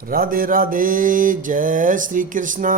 राधे राधे। जय श्री कृष्णा।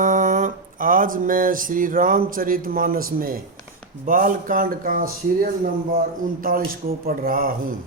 आज मैं श्री रामचरितमानस में बालकांड का सीरियल नंबर 39 को पढ़ रहा हूँ।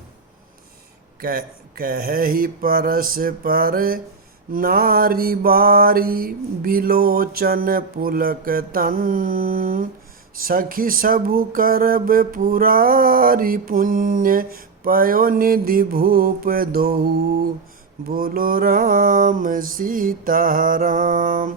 कह कहि परस पर नारी बारी बिलोचन पुलक तन। सखी सबु करब पुरारी पुण्य पयो निधि भूप दोहु। बोलो राम सीताराम।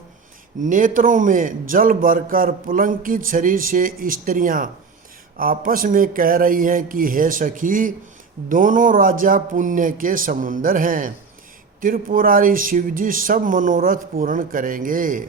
नेत्रों में जल भरकर पुलंकित शरीर से स्त्रियां आपस में कह रही हैं कि हे सखी, दोनों राजा पुण्य के समुंदर हैं। त्रिपुरारी शिवजी सब मनोरथ पूर्ण करेंगे।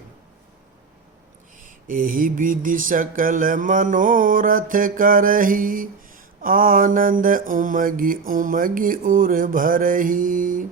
एहि विधि सकल मनोरथ करही। आनंद उमगी उमगी उर भरही।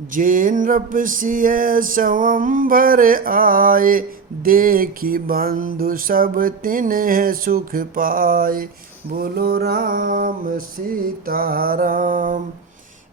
जे नृप सिय स्वयंवर आए। देखी बंधु सब तिन्ह सुख पाए। बोलो राम सीताराम।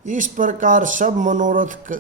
इस प्रकार सब मनोरथ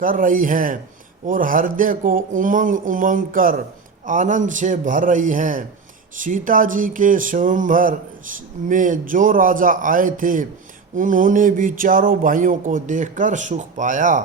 कर रही हैं और हृदय को उमंग उमंग कर आनंद से भर रही हैं। सीता जी के स्वयंवर में जो राजा आए थे, उन्होंने भी चारों भाइयों को देखकर सुख पाया।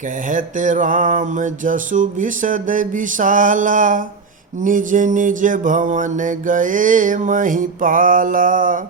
कहते राम जसु बिसद विशाला। निज निज भवन गए महिपाला।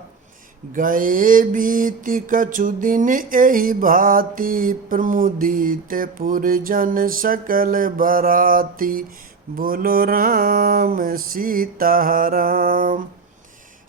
गए बीति कछु दिन एहि भांति। प्रमुदित पुरजन सकल बराती। बोलो राम सीताराम।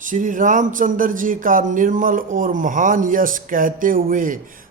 श्री रामचंद्र जी का निर्मल और महान यश कहते हुए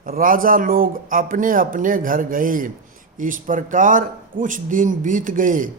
राजा लोग अपने अपने घर गए। इस प्रकार कुछ दिन बीत गए।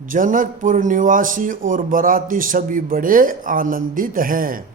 जनकपुर निवासी और बराती सभी बड़े आनंदित हैं।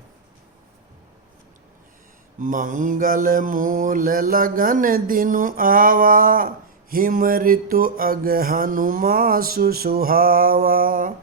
मंगल मूल लगन दिनु आवा। हिम ऋतु अगहनु मासु सुहावा।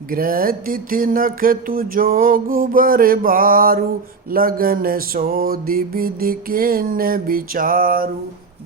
ग्रह तिथि नख तु जोगु बर बारू। लगन सोधि विधि केन विचारु।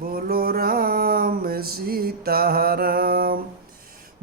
बोलो राम सीताराम।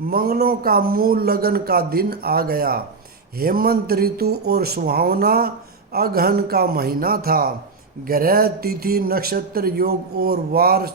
मंगलों का मूल लगन का दिन आ गया। हेमंत ऋतु और सुहावना अगहन का महीना था। ग्रह तिथि नक्षत्र योग और वार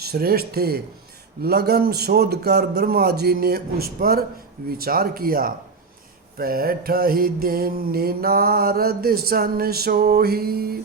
श्रेष्ठ थे। लगन शोध कर ब्रह्मा जी ने उस पर विचार किया। पैठ ही दिन नारद सन सोही।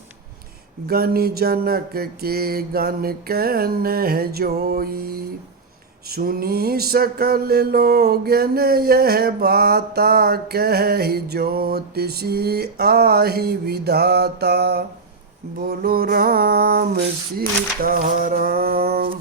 गनि जनक के गण कैन जोई। सुनी सकल लोग ने यह बाता। कहि ज्योतिषी आहि विधाता। बोलो राम सीताराम।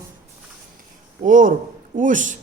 और उस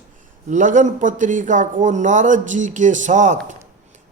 लगन पत्रिका को नारद जी के साथ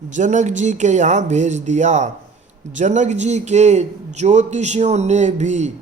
जनक जी के यहाँ भेज दिया। जनक जी के ज्योतिषियों ने भी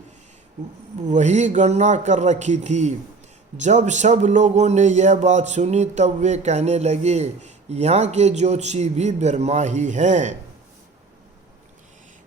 वही गणना कर रखी थी। जब सब लोगों ने यह बात सुनी तब वे कहने लगे, यहाँ के ज्योतिषी भी ब्रह्मा ही हैं।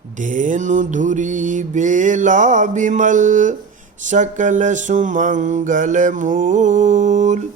धेनु धुरी बेला विमल। सकल सुमंगल मूल।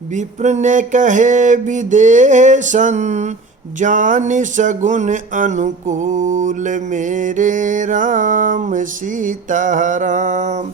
विप्र ने कहे विदेशन। जानि सगुन अनुकूल। मेरे राम सीताराम।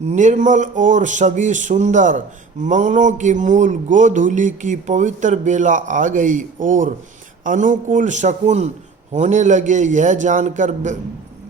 निर्मल और सभी सुंदर मंगलों की मूल गोधूली की पवित्र बेला आ गई और अनुकूल शकुन होने लगे। यह जानकर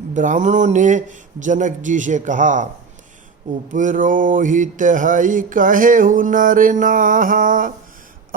ब्राह्मणों ने जनक जी से कहा, उपरोहित हई कहेहु नर नाहा।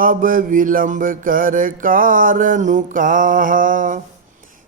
अब विलंब कर कारनु काहा।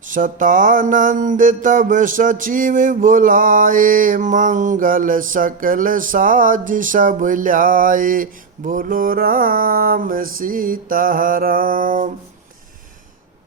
सतानंद तब सचिव बुलाए। मंगल सकल साज सब ल्याए। बोलो राम सीताराम।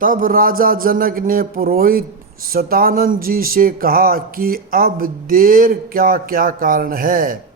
तब राजा जनक ने पुरोहित सतानंद जी से कहा कि अब देर क्या क्या कारण है।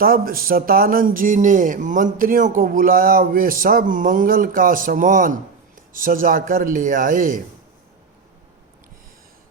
तब सतानंद जी ने मंत्रियों को बुलाया। वे सब मंगल का सामान सजा कर ले आए।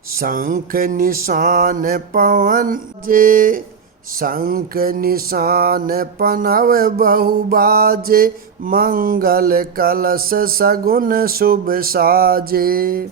शंख निशान पवन जे, शंख निशान पनव बहु बाजे, मंगल कलश सगुन शुभ साजे।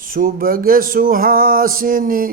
सुभग सुहासिनी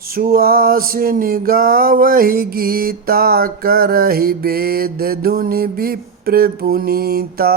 सुहासिनी गावहि गीता, करहि वेद धुनि विप्र पुनीता।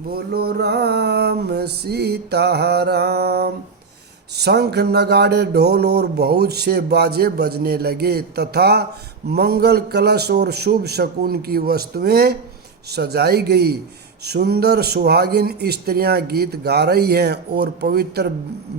बोलो राम सीता राम। शंख नगाड़े ढोल और बहुत से बाजे बजने लगे तथा मंगल कलश और शुभ शकुन की वस्तुएं सजाई गई। सुंदर सुहागिन स्त्रियां गीत गा रही हैं और पवित्र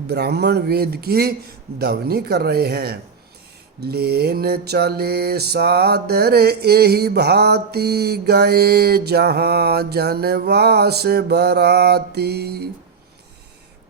ब्राह्मण वेद की ध्वनि कर रहे हैं। लेन चले सादर एहि भांति, गए जहाँ जनवास बराती।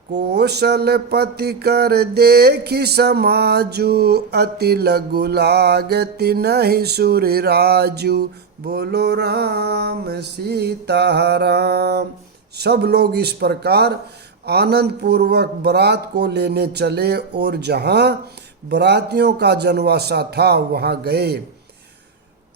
कौशलपति कर देखि समाजु, अति लघु लागति नहीं सुर राजू। बोलो राम सीता राम। सब लोग इस प्रकार आनंद पूर्वक बारात को लेने चले और जहाँ बरातियों का जनवासा था वहाँ गए।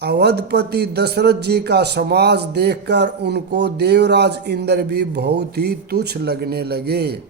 अवधपति दशरथ जी का समाज देखकर उनको देवराज इंद्र भी बहुत ही तुच्छ लगने लगे।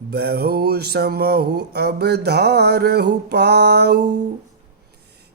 बहु समहु अब धारहु पाऊ,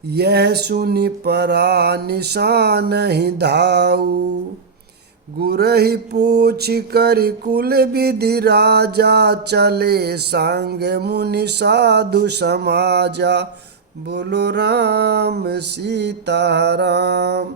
यह सुनि परा निशान ही धाऊ। गुरहि पूछ कर कुल विधि राजा, चले संग मुनि साधु समाजा। बोलो राम सीता राम।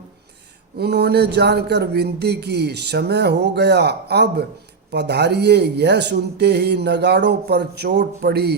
उन्होंने जानकर विनती की, समय हो गया, अब पधारिए। यह सुनते ही नगाड़ों पर चोट पड़ी।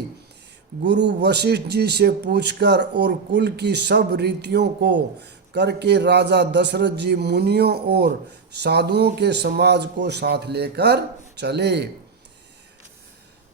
गुरु वशिष्ठ जी से पूछकर और कुल की सब रीतियों को करके राजा दशरथ जी मुनियों और साधुओं के समाज को साथ लेकर चले।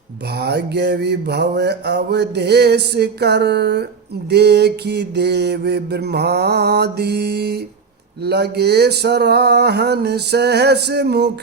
भाग्य विभव अवधेश कर, देखी देव ब्रह्मादि। लगे सराहन सहस मुख,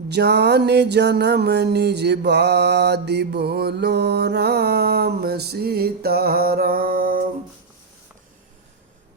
जान जन्म निज बादि। बोलो राम सीता राम।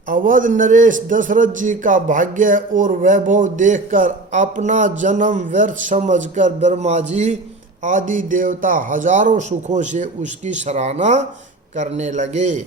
अवध नरेश दशरथ जी का भाग्य और वैभव देखकर अपना जन्म व्यर्थ समझकर ब्रह्मा जी आदि देवता हजारों सुखों से उसकी सराहना करने लगे।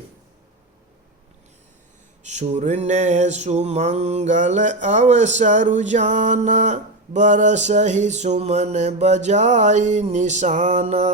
सुर ने सुमंगल अवसरु जाना, बरसहि सुमन बजाई निशाना।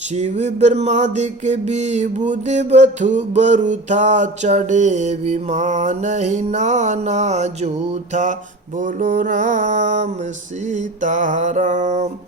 शिव ब्रह्मादिक विबुध बथु बरुथा, चढ़े विमान ही नाना जूथा। बोलो राम सीता राम।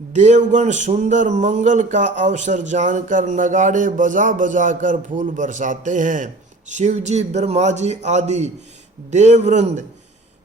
देवगण सुंदर मंगल का अवसर जानकर नगाड़े बजा बजा कर फूल बरसाते हैं। शिवजी ब्रह्मा जी आदि देववृंद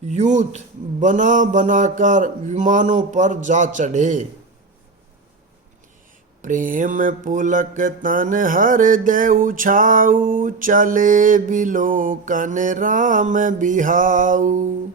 यूथ बना बनाकर विमानों पर जा चढ़े। प्रेम पुलक तन हृदय उछाऊ, चले बिलोकन राम बिहाऊ।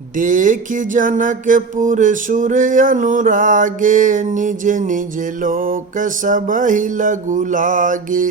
देखि जनकपुर सुर अनुरागे, निज निज लोक सबहि लघु लागे।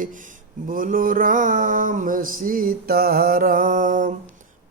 बोलो राम सीता राम।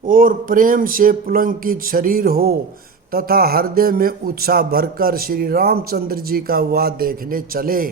और प्रेम से पुलंकित शरीर हो तथा हृदय में उत्साह भरकर श्री रामचंद्र जी का विवाह देखने चले।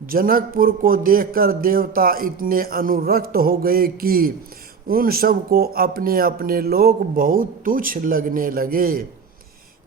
जनकपुर को देखकर देवता इतने अनुरक्त हो गए कि उन सब को अपने अपने लोग बहुत तुच्छ लगने लगे।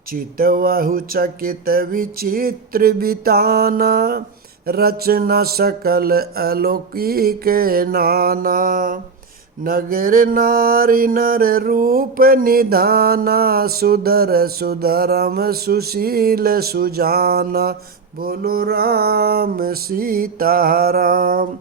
चितवहु चकित विचित्र बिताना, रचना सकल अलौकिक नाना। नगर नारी नर रूप निधाना, सुधर सुधरम सुशील सुजाना। बोलो राम सीता राम।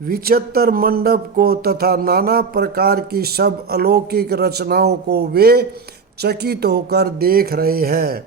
विचित्र मंडप को तथा नाना प्रकार की सब अलौकिक रचनाओं को वे चकित होकर देख रहे हैं।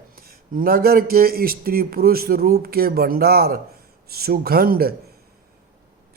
नगर के स्त्री पुरुष रूप के भंडार, सुगंध,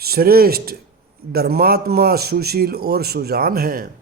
श्रेष्ठ, धर्मात्मा, सुशील और सुजान हैं।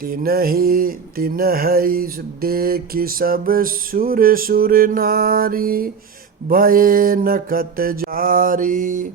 तिन्हहि देखि सब सुर सुर नारी, भये नखत जारी।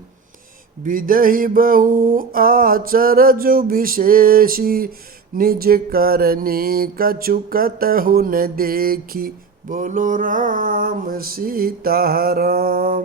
बिदहि बहु आचरज विशेषी, निज करनी कछु कतहु न देखी। बोलो राम सीता राम।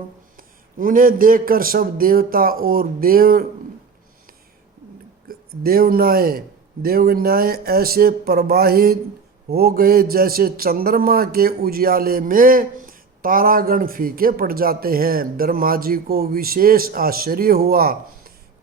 उन्हें देखकर सब देवता और देवगनाएं ऐसे प्रवाहित हो गए जैसे चंद्रमा के उजियाले में तारागण फीके पड़ जाते हैं। ब्रह्मा जी को विशेष आश्चर्य हुआ,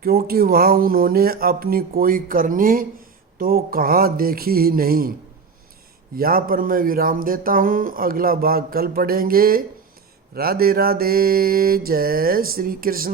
क्योंकि वहाँ उन्होंने अपनी कोई करनी तो कहाँ देखी ही नहीं। यहाँ पर मैं विराम देता हूँ, अगला भाग कल पढ़ेंगे। राधे राधे, जय श्री कृष्ण।